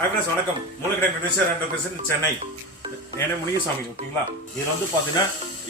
Hi friends, வணக்கம். மூலக்கடை வெங்கடேஸ்வரன் சென்னை. என்ன முனியசாமி ஓகேங்களா? இதுல வந்து பாத்தீங்கன்னா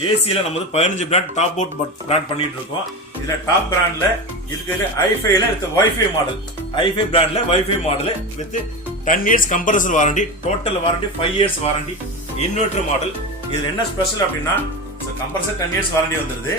ஏசில நம்ம வந்து 15 பிராண்ட் டாப் அவுட் பிராண்ட் பண்ணிட்டு இருக்கோம். இதுல டாப் பிராண்ட்ல இருக்கிற ஐஃபைல வித் வைஃபை மாடல். ஐஃபை பிராண்ட்ல wifi model with 10 years compressor warranty, total warranty 5 years warranty, inverter model. இதுல என்ன ஸ்பெஷல் அப்படின்னா கம்ப்ரசர் 10 இயர்ஸ் வாரண்டி வந்துருது.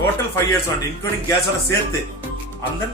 டோட்டல் 5 இயர்ஸ் வாரண்டி இன்க்ளூடிங் கேஸோட சேர்த்து. அந்த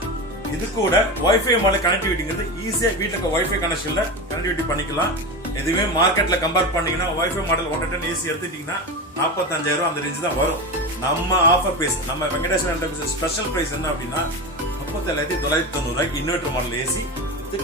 இது கூட வைஃபை மாடல் கனெக்டிவிட்டிங்கிறது ஈஸியா வீட்டுல இருக்க வைஃபை கனெக்ஷன்ல கனெக்டிவிட்டி பண்ணிக்கலாம். எதுவுமே மார்க்கெட்ல கம்பேர் பண்ணீங்கன்னா வைஃபை மாடல் 1 டன் ஏசி எடுத்துட்டீங்கன்னா 45,000 அந்த ரேஞ்ச் தான் வரும். நம்ம ஆஃபர் பிரைஸ், நம்ம வெங்கடேஸ்வரன் ஸ்பெஷல் பிரைஸ் என்ன அப்படின்னா 37,990 inverter model AC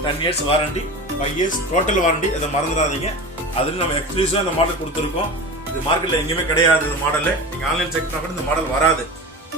10 years warranty, 5 years total warranty. அதை மறந்துடாதீங்க. அதுல நம்ம எக்ஸ்க்ளூசிவா இந்த மாடல் கொடுத்துருக்கோம். இது மார்க்கெட்ல எங்கேயுமே கிடையாது. இந்த மாடல் நீங்க ஆன்லைன் செக் பண்ணா கூட இந்த மாடல் வராது.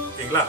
ஓகேங்களா?